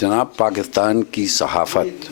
جناب، پاکستان کی صحافت،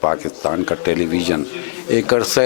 پاکستان کا ٹیلی ویژن ایک عرصہ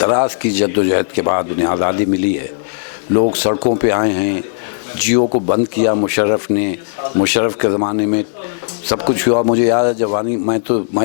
دراز کی جدوجہد کے بعد انہیں آزادی ملی ہے۔ لوگ سڑکوں پہ آئے ہیں، جیو کو بند کیا مشرف نے، مشرف کے زمانے میں سب کچھ ہوا۔ مجھے یاد ہے جوانی، میں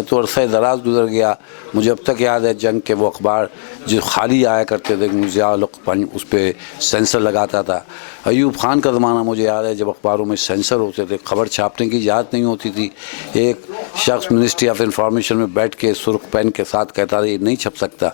تو عرصہ دراز گزر گیا، مجھے اب تک یاد ہے جنگ کے وہ اخبار جو خالی آیا کرتے تھے، ضیاء الحق اس پہ سینسر لگاتا تھا۔ ایوب خان کا زمانہ مجھے یاد ہے جب اخباروں میں سینسر ہوتے تھے، خبر چھاپنے کی اجازت نہیں ہوتی تھی، ایک شخص منسٹری آف انفارمیشن میں بیٹھ کے سرخ پین کے ساتھ کہتا تھا یہ نہیں چھپ سکتا۔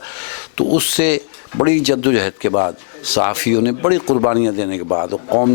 تو اس سے بڑی جدوجہد کے بعد، صحافیوں نے بڑی قربانیاں دینے کے بعد، قوم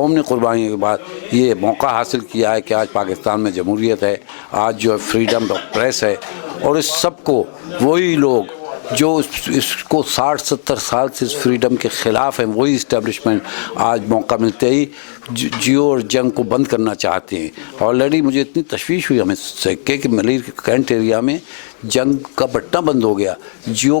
نے قربانیوں کے بعد یہ موقع حاصل کیا ہے کہ آج پاکستان میں جمہوریت ہے، آج جو ہے فریڈم آف پریس ہے۔ اور اس سب کو وہی لوگ جو اس کو 60-70 سال سے اس فریڈم کے خلاف ہیں، وہی اسٹیبلشمنٹ آج موقع ملتے ہی جیو اور جنگ کو بند کرنا چاہتے ہیں۔ آلریڈی مجھے اتنی تشویش ہوئی ہمیں سکے کہ ملیر کے کینٹ ایریا میں جنگ کا بٹا بند ہو گیا، جیو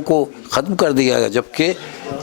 کو ختم کر دیا گیا،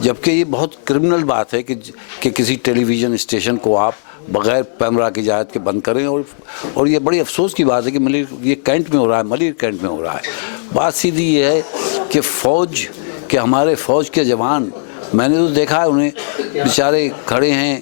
جبکہ یہ بہت کرمنل بات ہے کہ کسی ٹیلی ویژن اسٹیشن کو آپ بغیر پیمرا کی اجازت کے بند کریں۔ اور یہ بڑی افسوس کی بات ہے کہ یہ کینٹ میں ہو رہا ہے، ملیر کینٹ میں ہو رہا ہے۔ بات سیدھی یہ ہے کہ ہمارے فوج کے جوان، میں نے تو دیکھا ہے انہیں بیچارے کھڑے ہیں،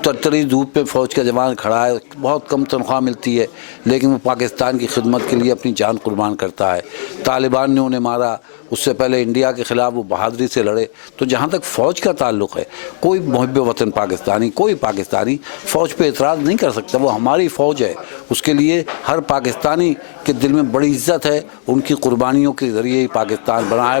ترتری دھوپ پہ فوج کا جوان کھڑا ہے، بہت کم تنخواہ ملتی ہے، لیکن وہ پاکستان کی خدمت کے لیے اپنی جان قربان کرتا ہے۔ طالبان نے انہیں مارا، اس سے پہلے انڈیا کے خلاف وہ بہادری سے لڑے۔ تو جہاں تک فوج کا تعلق ہے، کوئی محب وطن پاکستانی، کوئی پاکستانی فوج پہ اعتراض نہیں کر سکتا، وہ ہماری فوج ہے۔ اس کے لیے ہر پاکستانی کے دل میں بڑی عزت ہے، ان کی قربانیوں کے ذریعے ہی پاکستان بنا ہے،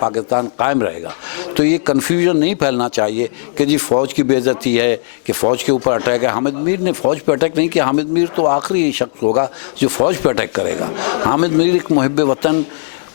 پاکستان قائم رہے گا۔ تو یہ کنفیوژن نہیں پھیلنا چاہیے کہ جی فوج کی بے عزتی ہے، کہ فوج کے اوپر اٹیک ہے۔ حامد میر نے فوج پہ اٹیک نہیں کیا، حامد میر تو آخری شخص ہوگا جو فوج پہ اٹیک کرے گا۔ حامد میر ایک محب وطن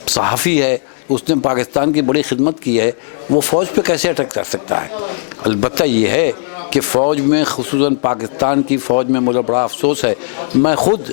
صحافی ہے، اس نے پاکستان کی بڑی خدمت کی ہے، وہ فوج پہ کیسے اٹیک کر سکتا ہے؟ البتہ یہ ہے کہ فوج میں، خصوصاً پاکستان کی فوج میں، مجھے بڑا افسوس ہے۔ میں خود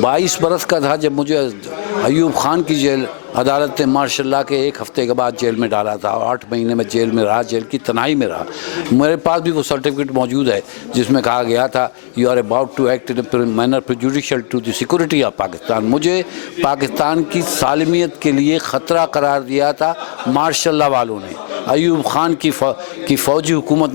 22 برس کا تھا جب مجھے ایوب خان کی جیل عدالت نے ماشاء اللہ کے 1 ہفتے کے بعد جیل میں ڈالا تھا، اور 8 مہینے میں جیل میں رہا، جیل کی تنہائی میں رہا۔ میرے پاس بھی وہ سرٹیفکیٹ موجود ہے جس میں کہا گیا تھا you are about to act in a manner prejudicial to the security of Pakistan. مجھے پاکستان کی سالمیت کے لیے خطرہ قرار دیا تھا ماشاء اللہ والوں نے، ایوب خان کی فوجی حکومت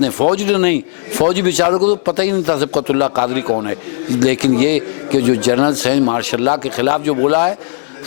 نے، فوج نے نہیں، فوجی بیچاروں کو تو پتہ ہی نہیں تھا سبقت اللہ قادری کون ہے، لیکن یہ کہ جو جنرلز ہیں ماشاء اللہ کے خلاف جو بولا ہے،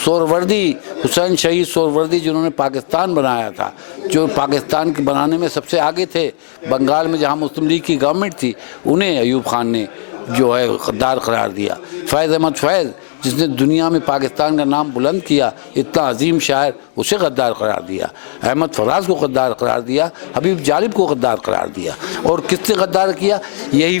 سہروردی، حسین شہید سہروردی جنہوں نے پاکستان بنایا تھا، جو پاکستان کے بنانے میں سب سے آگے تھے، بنگال میں جہاں مسلم لیگ کی گورنمنٹ تھی، انہیں ایوب خان نے جو ہے غدار قرار دیا۔ فیض احمد فیض، جس نے دنیا میں پاکستان کا نام بلند کیا، اتنا عظیم شاعر، اسے غدار قرار دیا۔ احمد فراز کو غدار قرار دیا، حبیب جالب کو غدار قرار دیا۔ اور کس نے غدار کیا؟ یہی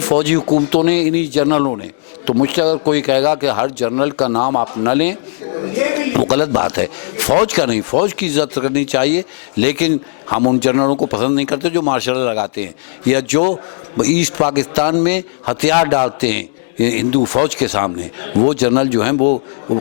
فوجی حکومتوں نے، انہی جنرلوں نے۔ تو مجھ سے اگر کوئی کہے گا کہ ہر جنرل کا نام آپ نہ لیں، وہ غلط بات ہے۔ فوج کا نہیں، فوج کی عزت کرنی چاہیے، لیکن ہم ان جنرلوں کو پسند نہیں کرتے جو مارشل لا لگاتے ہیں یا جو ایسٹ پاکستان میں ہتھیار ڈالتے ہیں ہندو فوج کے سامنے۔ وہ جنرل جو ہیں وہ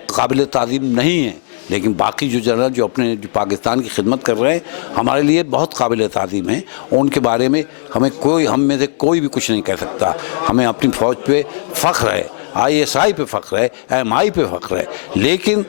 قابل تعظیم نہیں ہیں، لیکن باقی جو جنرل جو پاکستان کی خدمت کر رہے ہیں، ہمارے لیے بہت قابل تعظیم ہیں۔ ان کے بارے میں ہم میں سے کوئی بھی کچھ نہیں کہہ سکتا۔ ہمیں اپنی فوج پہ فخر ہے، ISI پہ فخر ہے، MI پہ فخر ہے، لیکن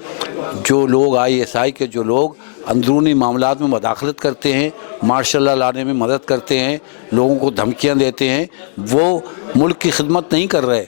جو لوگ ISI کے جو لوگ اندرونی معاملات میں مداخلت کرتے ہیں، مارشل لا لانے میں مدد کرتے ہیں، لوگوں کو دھمکیاں دیتے ہیں، وہ ملک کی خدمت نہیں کر رہے۔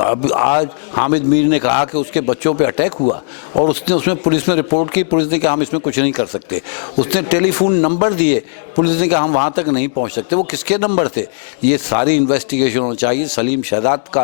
اب آج حامد میر نے کہا کہ اس کے بچوں پہ اٹیک ہوا، اور اس میں پولیس میں رپورٹ کی، پولیس نے کہا ہم اس میں کچھ نہیں کر سکتے۔ اس نے ٹیلی فون نمبر دیے، پولیس نے کہا ہم وہاں تک نہیں پہنچ سکتے۔ وہ کس کے نمبر تھے؟ یہ ساری انویسٹیگیشن ہونا چاہیے۔ سلیم شہزاد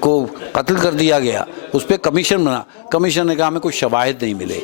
کو قتل کر دیا گیا، اس پہ کمیشن بنا، کمیشن نے کہا ہمیں کوئی شواہد نہیں ملے۔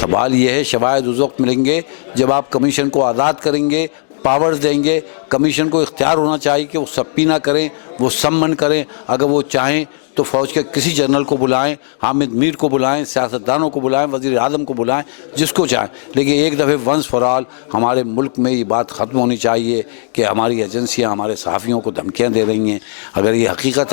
سوال یہ ہے شواہد اس وقت ملیں گے جب آپ کمیشن کو آزاد کریں گے، پاورز دیں گے۔ کمیشن کو اختیار ہونا چاہیے کہ وہ سبپینا کریں، وہ سمن کریں، اگر وہ چاہیں تو فوج کے کسی جنرل کو بلائیں، حامد میر کو بلائیں، سیاستدانوں کو بلائیں، وزیر اعظم کو بلائیں، جس کو چاہیں، لیکن ایک دفعہ ونس فار آل ہمارے ملک میں یہ بات ختم ہونی چاہیے کہ ہماری ایجنسیاں ہمارے صحافیوں کو دھمکیاں دے رہی ہیں۔ اگر یہ حقیقت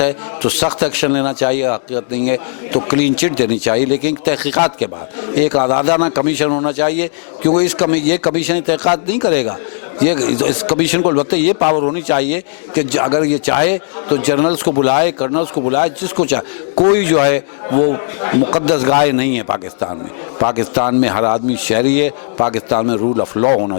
ہے تو سخت ایکشن لینا چاہیے، حقیقت نہیں ہے تو کلین چٹ دینی چاہیے، لیکن تحقیقات کے بعد ایک آزادانہ کمیشن ہونا چاہیے، کیونکہ یہ کمیشن تحقیقات نہیں کرے گا، یہ اس کمیشن کو البتہ یہ پاور ہونی چاہیے کہ اگر یہ چاہے تو جنرلز کو بلائے، کرنلز کو بلائے، جس کو چاہے. کوئی جو ہے وہ مقدس گائے نہیں ہے پاکستان میں. پاکستان میں ہر آدمی شہری ہے. پاکستان میں رول آف لا ہونا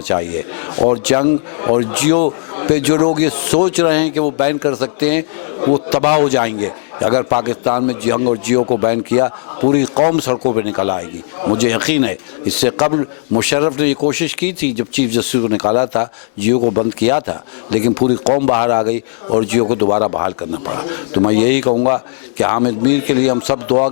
چاہیے. اور جنگ اور جیو پہ جو لوگ یہ سوچ رہے ہیں کہ وہ بین کر سکتے ہیں وہ تباہ ہو جائیں گے. اگر پاکستان میں جنگ اور جیو کو بین کیا پوری قوم سڑکوں پہ نکل آئے گی. مجھے یقین ہے. اس سے قبل مشرف نے یہ کوشش کی تھی جب چیف جسٹس کو نکالا تھا، جیو کو بند کیا تھا، لیکن پوری قوم باہر آ گئی اور جیو کو دوبارہ بحال کرنا پڑا. تو میں یہی کہوں گا کہ حامد میر کے لیے ہم سب دعا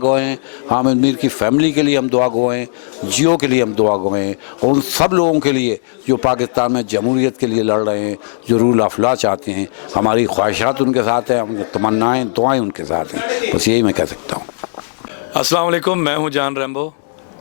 گو ہیں. حامد میر کی فیملی کے لیے ہم دعا گو ہیں. جیو کے لیے ہم دعا گو ہیں. اور ان سب لوگوں کے لیے جو پاکستان میں جمہوریت کے لیے لڑ رہے ہیں، جو رول آف لا چاہتے ہیں. ہماری خواہشات ان کے ساتھ ہیں، ہم تمنائیں دعائیں ان کے ساتھ ہیں. بس یہی میں کہہ سکتا ہوں. السلام علیکم، میں ہوں جان ریمبو.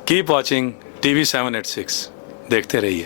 Keep watching TV 786. دیکھتے رہیے.